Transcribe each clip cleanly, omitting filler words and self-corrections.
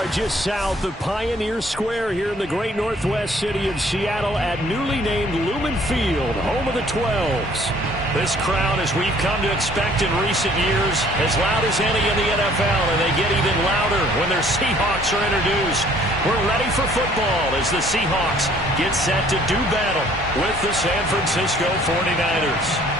are just south of Pioneer Square here in the great northwest city of Seattle at newly named Lumen Field, home of the 12s. This crowd, as we've come to expect in recent years, as loud as any in the NFL, and they get even louder when their Seahawks are introduced. We're ready for football as the Seahawks get set to do battle with the San Francisco 49ers.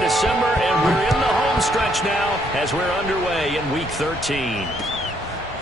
December, and we're in the home stretch now as we're underway in Week 13.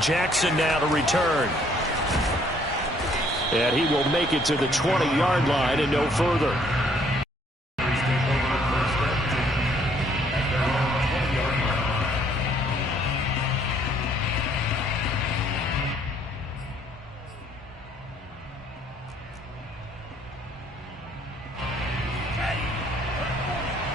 Jackson now to return. And he will make it to the 20-yard line and no further.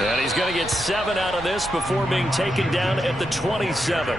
And he's going to get 7 out of this before being taken down at the 27.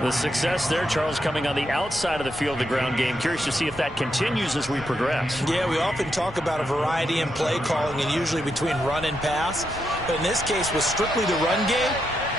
The success there, Charles, coming on the outside of the field, the ground game. Curious to see if that continues as we progress. Yeah, we often talk about a variety in play calling and usually between run and pass. But in this case, with strictly the run game,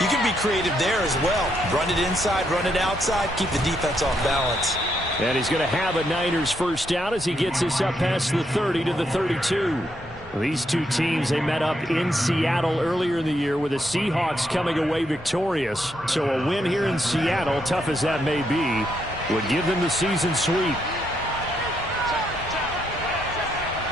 you can be creative there as well. Run it inside, run it outside, keep the defense off balance. And he's going to have a Niners first down as he gets this up past the 30 to the 32. These two teams, they met up in Seattle earlier in the year with the Seahawks coming away victorious. So a win here in Seattle, tough as that may be, would give them the season sweep.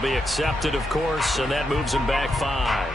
Be accepted, of course, and that moves him back 5.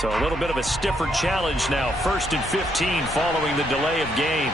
So a little bit of a stiffer challenge now. 1st and 15 following the delay of game.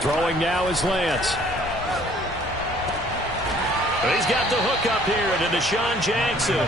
Throwing now is Lance. He's got the hook up here to Deshaun Jackson.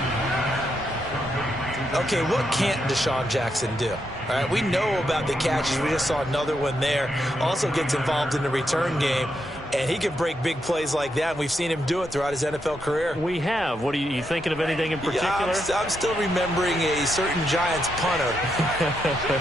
Okay, what can't Deshaun Jackson do? All right, we know about the catches. We just saw another one there. Also gets involved in the return game, and he can break big plays like that. And we've seen him do it throughout his NFL career. We have. What are you thinking of anything in particular? Yeah, I'm still remembering a certain Giants punter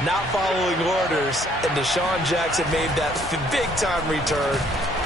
not following orders, and Deshaun Jackson made that big-time return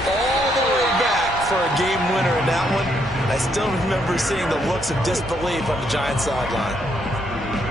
all the way back for a game winner in that one. And I still remember seeing the looks of disbelief on the Giants sideline.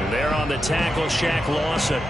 And there on the tackle, Shaq Lawson.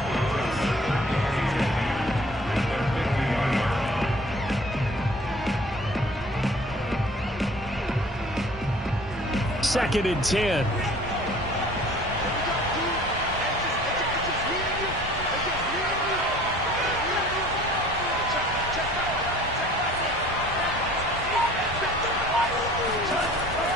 Second and 10.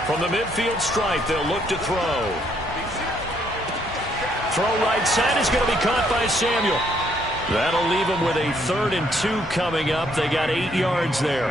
From the midfield stripe, they'll look to throw. Throw right side is going to be caught by Samuel. That'll leave them with a 3rd and 2 coming up. They got 8 yards there.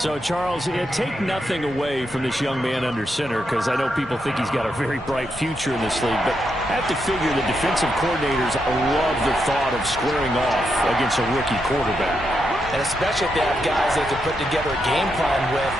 So, Charles, take nothing away from this young man under center, because I know people think he's got a very bright future in this league, but I have to figure the defensive coordinators love the thought of squaring off against a rookie quarterback. And especially if they have guys they can put together a game plan with.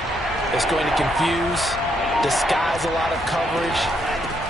It's going to confuse, disguise a lot of coverage,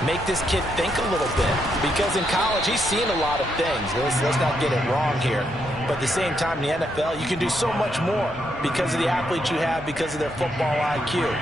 make this kid think a little bit. Because in college, he's seen a lot of things. Let's not get it wrong here. But at the same time, in the NFL, you can do so much more because of the athletes you have, because of their football IQ.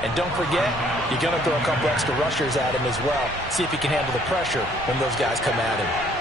And don't forget, you're going to throw a couple extra rushers at him as well. See if he can handle the pressure when those guys come at him.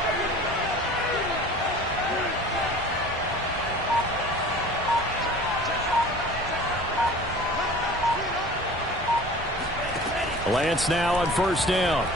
Lance now on first down.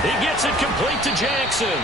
He gets it complete to Jackson.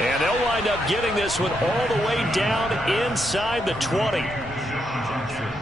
And they'll wind up getting this one all the way down inside the 20.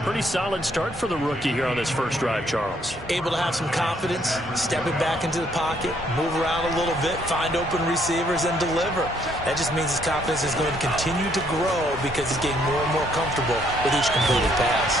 Pretty solid start for the rookie here on this first drive, Charles. Able to have some confidence, stepping back into the pocket, move around a little bit, find open receivers, and deliver. That just means his confidence is going to continue to grow because he's getting more and more comfortable with each completed pass.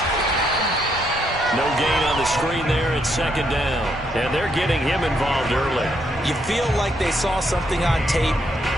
No gain on the screen there. It's second down. And they're getting him involved early. You feel like they saw something on tape,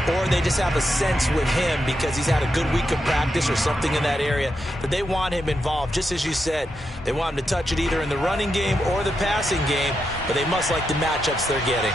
or they just have a sense with him because he's had a good week of practice or something in that area that they want him involved. Just as you said, they want him to touch it either in the running game or the passing game, but they must like the matchups they're getting.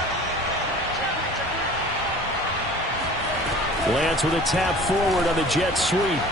Lance with a tap forward on the jet sweep.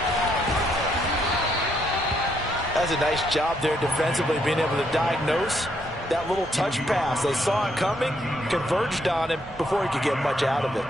That's a nice job there defensively, being able to diagnose that little touch pass. They saw it coming, converged on him before he could get much out of it.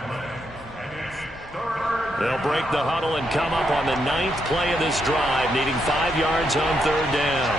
They'll break the huddle and come up on the 9th play of this drive, needing 5 yards on third down.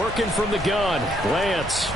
Working from the gun, Lance.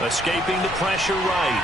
Escaping the pressure right.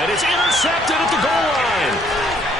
And it's intercepted at the goal line.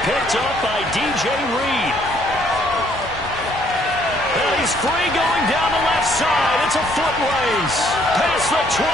Picked up by D.J. Reed. And he's free going down the left side. It's a foot race. Past the 20.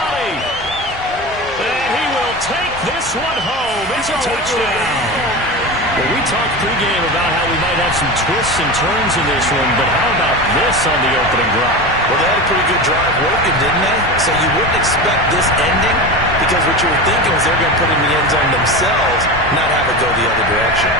And he will take this one home. It's a touchdown. Well, we talked pregame about how we might have some twists and turns in this one, but how about this on the opening drive? Well, they had a pretty good drive working, didn't they? So you wouldn't expect this ending because what you were thinking was they're going to put in the end zone themselves, not have it go the other direction.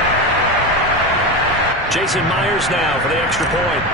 Jason Myers now for the extra point.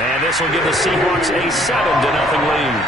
And this will give the Seahawks a 7-0 lead.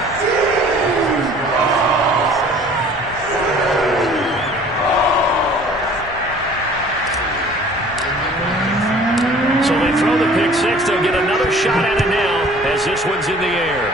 So they throw the pick six. They'll get another shot at it now as this one's in the air.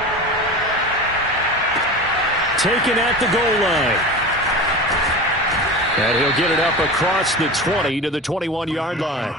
Taken at the goal line. And he'll get it up across the 20 to the 21-yard line.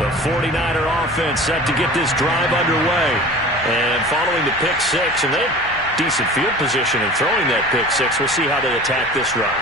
The 49er offense set to get this drive underway. And following the pick six, and they have decent field position in throwing that pick six. We'll see how they attack this drive.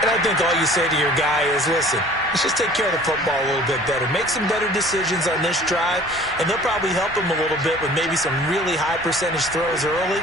And I think all you say to your guy is, listen, let's just take care of the football a little bit better. Make some better decisions on this drive, and they'll probably help him a little bit with maybe some really high percentage throws early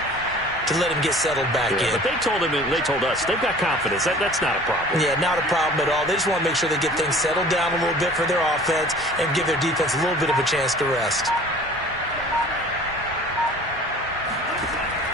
to let him get settled back in. But they told us, they've got confidence. That's not a problem. Yeah, not a problem at all. They just want to make sure they get things settled down a little bit for their offense and give their defense a little bit of a chance to rest.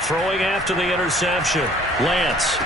Throwing after the interception, Lance.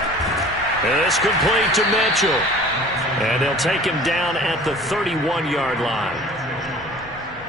And it's complete to Mitchell. And they'll take him down at the 31-yard line.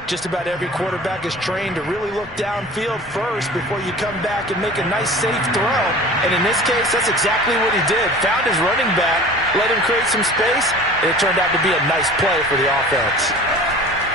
Just about every quarterback is trained to really look downfield first before you come back and make a nice, safe throw. And in this case, that's exactly what he did. Found his running back, let him create some space, and it turned out to be a nice play for the offense.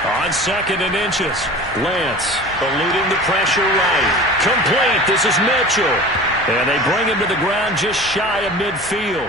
On 2nd and inches, Lance eluding the pressure right. Complete. This is Mitchell. And they bring him to the ground just shy of midfield.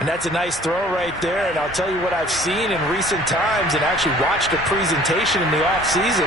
And that's a nice throw right there. And I'll tell you what I've seen in recent times and actually watched a presentation in the offseason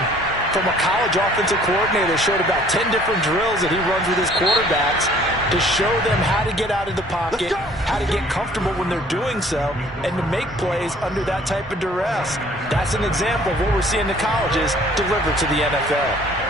from a college offensive coordinator that showed about 10 different drills that he runs with his quarterbacks to show them how to get out of the pocket, how to get comfortable when they're doing so, and to make plays under that type of duress. That's an example of what we're seeing the colleges deliver to the NFL.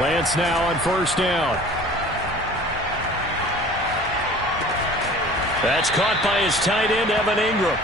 Lance now on 1st down. That's caught by his tight end, Evan Ingram.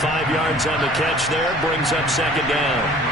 5 yards on the catch there, brings up 2nd down.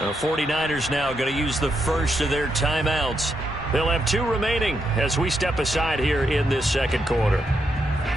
The 49ers now going to use the first of their timeouts. They'll have 2 remaining as we step aside here in this second quarter.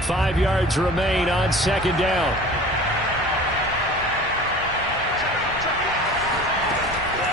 5 yards remain on 2nd down.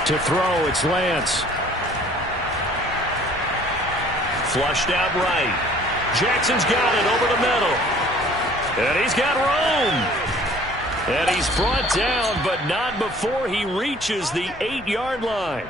To throw, it's Lance. Flushed out right. Jackson's got it over the middle. And he's got room. And he's brought down, but not before he reaches the 8-yard line.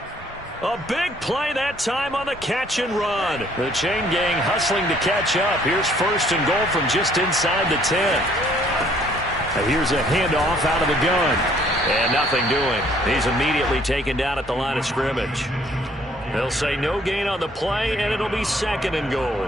A big play that time on the catch and run. The chain gang hustling to catch up. Here's first and goal from just inside the 10. And here's a handoff out of the gun. And nothing doing. He's immediately taken down at the line of scrimmage. They'll say no gain on the play, and it'll be second and goal.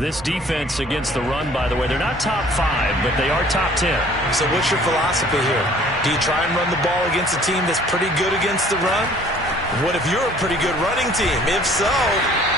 This defense against the run, by the way, they're not top 5, but they are top 10. So what's your philosophy here? Do you try and run the ball against a team that's pretty good against the run? What if you're a pretty good running team? If so,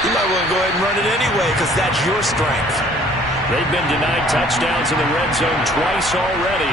you might want to go ahead and run it anyway because that's your strength. They've been denied touchdowns in the red zone twice already.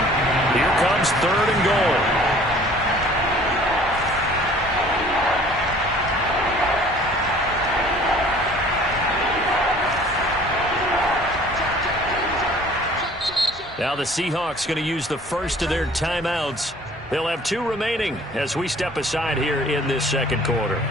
Here comes third and goal. Now the Seahawks going to use the first of their timeouts. They'll have 2 remaining as we step aside here in this second quarter.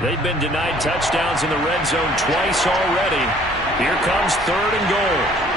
They've been denied touchdowns in the red zone twice already. Here comes third and goal.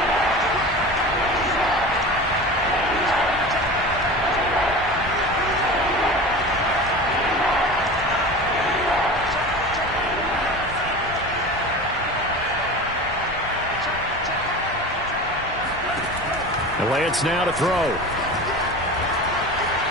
Lance now to throw.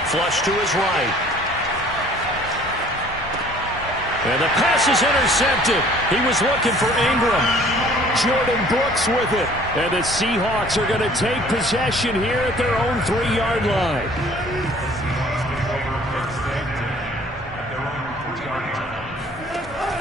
Flush to his right. And the pass is intercepted. He was looking for Ingram. Jordan Brooks with it. And the Seahawks are going to take possession here at their own 3-yard line.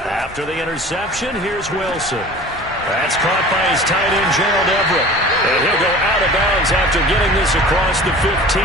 After the interception, here's Wilson. That's caught by his tight end, Gerald Everett. And he'll go out of bounds after getting this across the 15.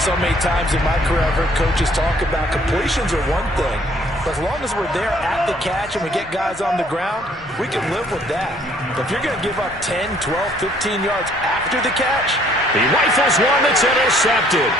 So many times in my career, I've heard coaches talk about completions are one thing. But as long as we're there at the catch and we get guys on the ground, we can live with that. But if you're going to give up 10, 12, 15 yards after the catch, he rifles one that's intercepted.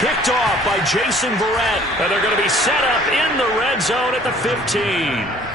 Picked off by Jason Verrett. And they're going to be set up in the red zone at the 15.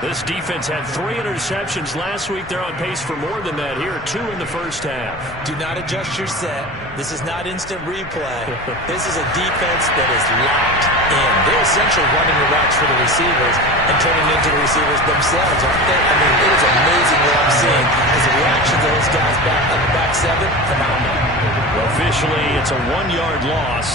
This defense had 3 interceptions last week. They're on pace for more than that here. 2 in the first half. Do not adjust your set. This is not instant replay. This is a defense that is locked in. They're essentially running the routes for the receivers and turning into the receivers themselves, aren't they? I mean, it is amazing what I'm seeing as the reactions of those guys back on the back 7, phenomenal. Well, officially, it's a 1-yard loss.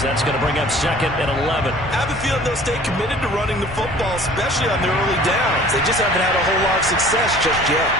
That's going to bring up second and 11. I have a feeling they'll stay committed to running the football, especially on their early downs. They just haven't had a whole lot of success just yet.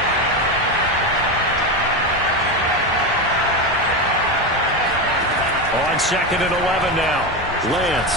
On second and 11 now. Lance.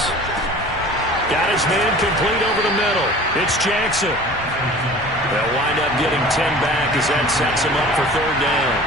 Got his man complete over the middle. It's Jackson. They'll wind up getting 10 back as that sets him up for third down.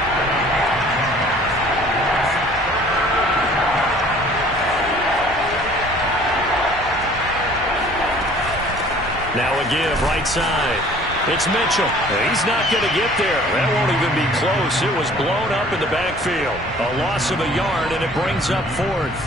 Now a give, right side. It's Mitchell. He's not going to get there. That won't even be close. It was blown up in the backfield. A loss of a yard, and it brings up fourth.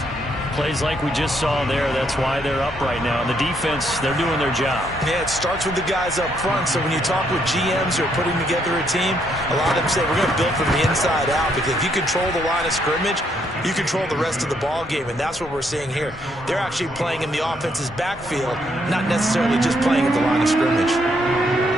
Plays like we just saw there. That's why they're up right now. And the defense, they're doing their job. Yeah, it starts with the guys up front. So when you talk with GMs who are putting together a team, a lot of them say we're going to build from the inside out, because if you control the line of scrimmage, you control the rest of the ball game, and that's what we're seeing here. They're actually playing in the offense's backfield, not necessarily just playing at the line of scrimmage.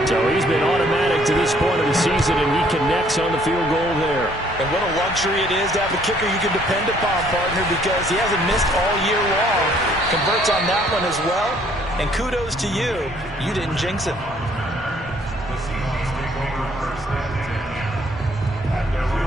So he's been automatic to this point of the season, and he connects on the field goal there. And what a luxury it is to have a kicker you can depend upon, partner, because he hasn't missed all year long. Converts on that one as well. And kudos to you. You didn't jinx him.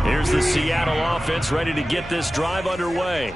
Here's the Seattle offense ready to get this drive underway.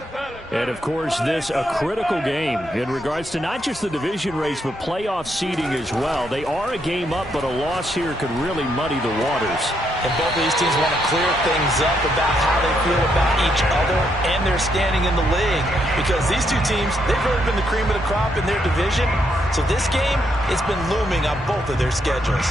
And, of course, this a critical game in regards to not just the division race, but playoff seeding as well. They are a game up, but a loss here could really muddy the waters. And both of these teams want to clear things up about how they feel about each other and their standing in the league. Because these two teams, they've really been the cream of the crop in their division. So this game, it's been looming on both of their schedules.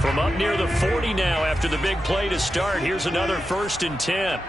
From up near the 40 now after the big play to start. Here's another 1st and 10.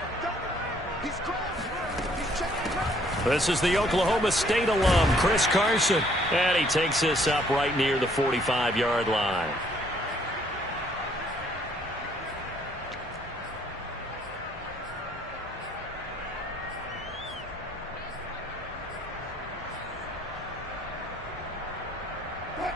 This is the Oklahoma State alum, Chris Carson. And he takes this up right near the 45-yard line.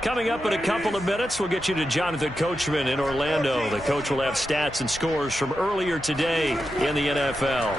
Coming up in a couple of minutes, we'll get you to Jonathan Coachman in Orlando. The coach will have stats and scores from earlier today in the NFL.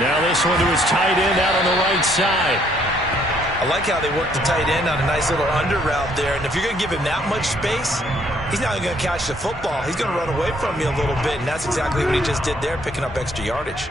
Now this one to his tight end out on the right side. I like how they work the tight end on a nice little under route there. And if you're going to give him that much space, he's not going to catch the football. He's going to run away from you a little bit, and that's exactly what he just did there, picking up extra yardage.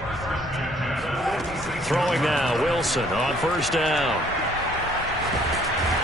Throwing now, Wilson on first down.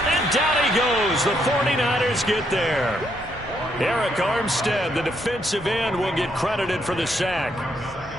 And down he goes. The 49ers get there. Eric Armstead, the defensive end, will get credited for the sack.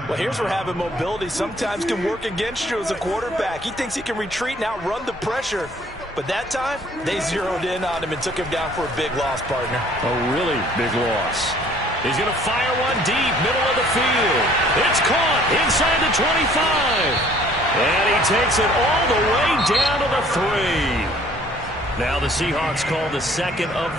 Well, here's where having mobility sometimes can work against you as a quarterback. He thinks he can retreat and outrun the pressure. But that time, they zeroed in on him and took him down for a big loss, partner. A really big loss. He's going to fire one deep, middle of the field. It's caught inside the 25. And he takes it all the way down to the 3. Now the Seahawks call the second of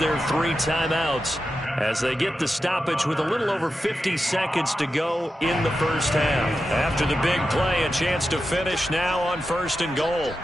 their 3 timeouts as they get the stoppage with a little over 50 seconds to go in the first half. After the big play, a chance to finish now on 1st and goal.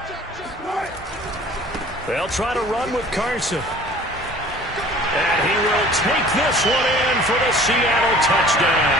They'll try to run with Carson. And he will take this one in for the Seattle touchdown.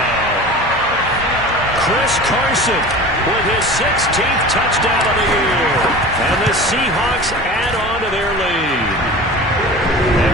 Chris Carson with his 16th touchdown of the year. And the Seahawks add on to their lead.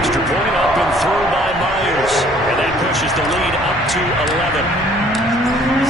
Extra point up and through by Myers. And that pushes the lead up to 11.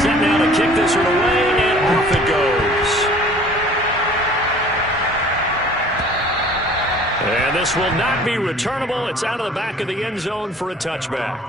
Set now to kick this one away, and off it goes. And this will not be returnable. It's out of the back of the end zone for a touchback.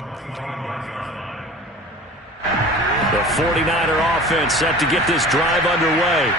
The 49er offense set to get this drive underway.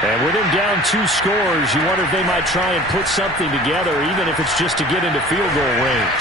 And with him down 2 scores, you wonder if they might try and put something together, even if it's just to get into field goal range.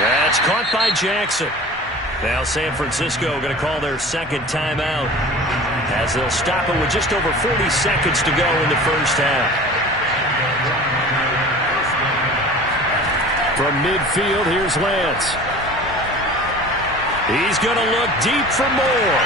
That's caught by Jackson. Now San Francisco going to call their second timeout as they'll stop it with just over 40 seconds to go in the first half. From midfield, here's Lance. He's going to look deep for more.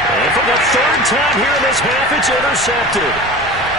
And for the 3rd time here in this half, it's intercepted.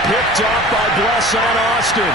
Picked off by Blesson Austin.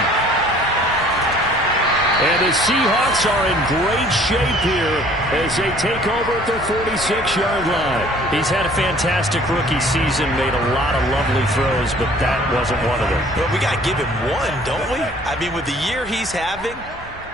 And the Seahawks are in great shape here as they take over at their 46-yard line. He's had a fantastic rookie season, made a lot of lovely throws, but that wasn't one of them. Well, we got to give him one, don't we? I mean, with the year he's having,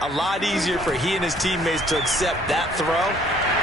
a lot easier for he and his teammates to accept that throw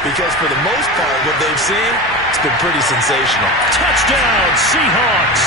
because for the most part, what they've seen, it's been pretty sensational. Touchdown, Seahawks!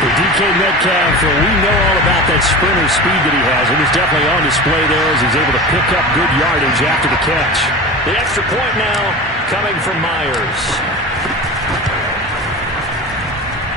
For DK Metcalf, we know all about that sprinter speed that he has. It was definitely on display there as he's able to pick up good yardage after the catch. The extra point now coming from Myers.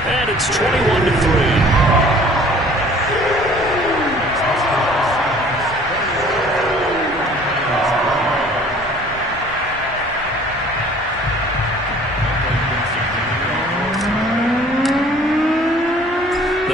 And it's 21-3.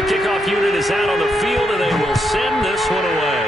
Kickoff unit is out on the field, and they will send this one away.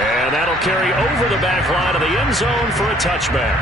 And that'll carry over the back line of the end zone for a touchback.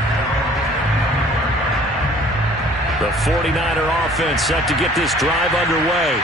The 49er offense set to get this drive underway.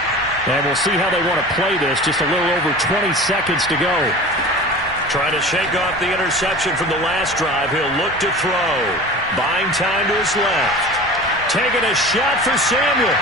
And we'll see how they want to play this. Just a little over 20 seconds to go. Trying to shake off the interception from the last drive. He'll look to throw. Buying time to his left. Taking a shot for Samuel.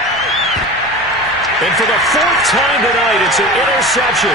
And for the 4th time tonight, it's an interception.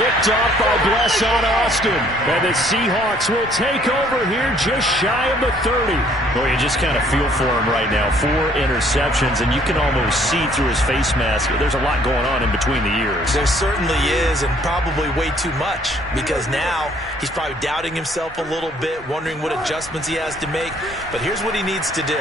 Picked off by Blesson Austin. And the Seahawks will take over here just shy of the 30. Well, you just kind of feel for him right now. 4 interceptions, and you can almost see through his face mask. There's a lot going on in between the ears. There certainly is, and probably way too much, because now he's probably doubting himself a little bit, wondering what adjustments he has to make. But here's what he needs to do.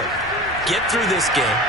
Get through this game,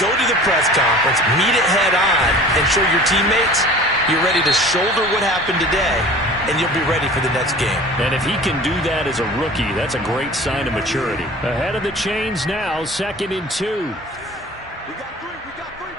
go to the press conference, meet it head on, and show your teammates you're ready to shoulder what happened today and you'll be ready for the next game. And if he can do that as a rookie, that's a great sign of maturity. Ahead of the chains now, 2nd and 2. We got three,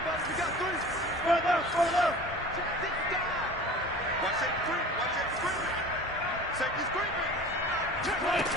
fellas, we got three. Spread left. Check this guy. Watch that screen. Safety screaming. Check right.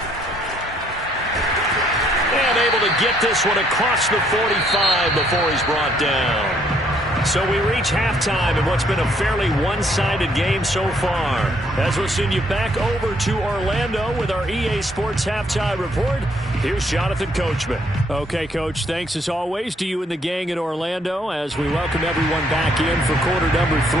And able to get this one across the 45 before he's brought down. So we reach halftime in what's been a fairly one-sided game so far. As we'll send you back over to Orlando with our EA Sports Halftime Report, here's Jonathan Coachman. Okay, Coach, thanks as always to you and the gang in Orlando as we welcome everyone back in for quarter number 3.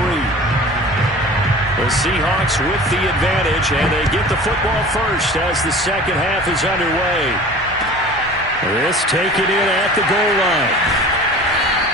The Seahawks with the advantage, and they get the football first as the second half is underway. This taken in at the goal line.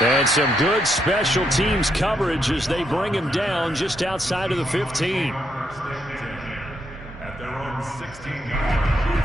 And some good special teams coverage as they bring him down just outside of the 15.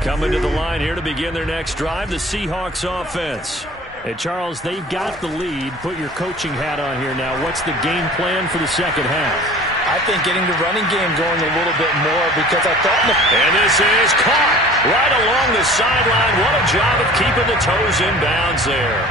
Coming to the line here to begin their next drive, the Seahawks offense. And Charles, they've got the lead. Put your coaching hat on here now. What's the game plan for the second half? I think getting the running game going a little bit more because I thought... And this is caught right along the sideline. What a job of keeping the toes in bounds there.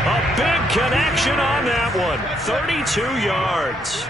A big connection on that one. 32 yards.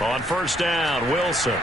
On first down, Wilson.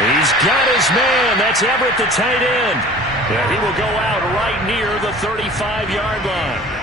He's got his man. That's Everett, the tight end. Yeah, he will go out right near the 35-yard line.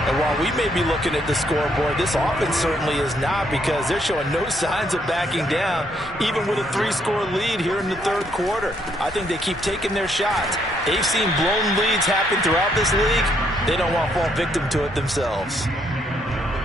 And while we may be looking at the scoreboard, this offense certainly is not because they're showing no signs of backing down, even with a 3-score lead here in the third quarter. I think they keep taking their shots. They've seen blown leads happen throughout this league. They don't want to fall victim to it themselves.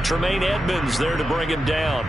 Tremaine Edmonds there to bring him down.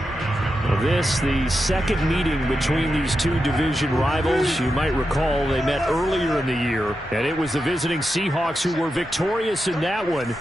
This, the second meeting between these two division rivals. You might recall they met earlier in the year, and it was the visiting Seahawks who were victorious in that one.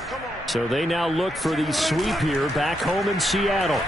So they now look for the sweep here back home in Seattle.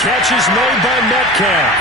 Catch is made by Metcalf.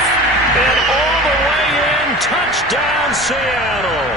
And all the way in, touchdown Seattle.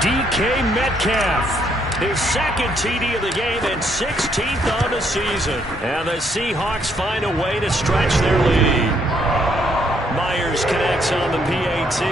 DK Metcalf. His second TD of the game and 16th on the season. And the Seahawks find a way to stretch their lead. Myers connects on the PAT.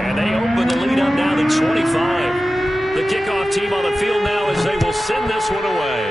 And they open the lead up now to 25. The kickoff team on the field now as they will send this one away.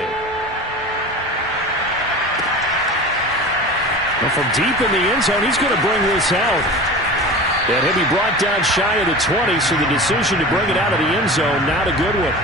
Well, from deep in the end zone, he's going to bring this out. And he'll be brought down shy of the 20, so the decision to bring it out of the end zone, not a good one.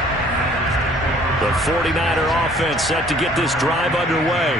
The 49er offense set to get this drive underway.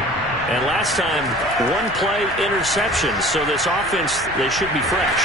And last time, one play interception, so this offense, they should be fresh.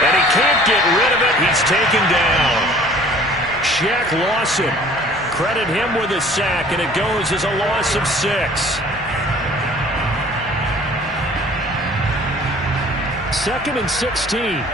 And he can't get rid of it. He's taken down. Shaq Lawson, credit him with a sack, and it goes as a loss of 6. Second and 16.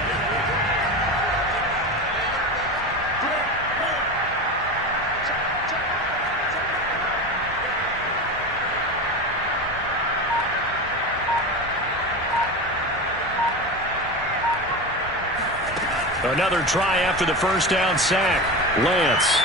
Another try after the first down sack. Lance.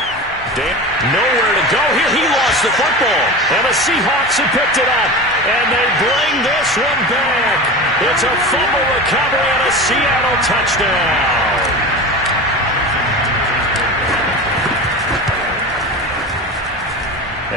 Nowhere to go here. He lost the football. And the Seahawks have picked it up. And they bring this one back. It's a fumble recovery and a Seattle touchdown.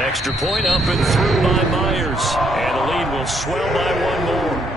Extra point up and through by Myers. And the lead will swell by one more.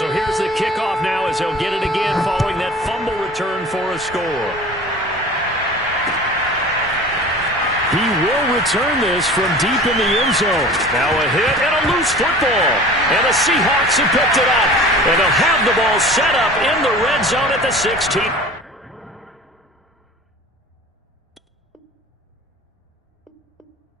So here's the kickoff now as they'll get it again following that fumble return for a score. He will return this from deep in the end zone. Now a hit and a loose football. And the Seahawks have picked it up. And they'll have the ball set up in the red zone at the 16th.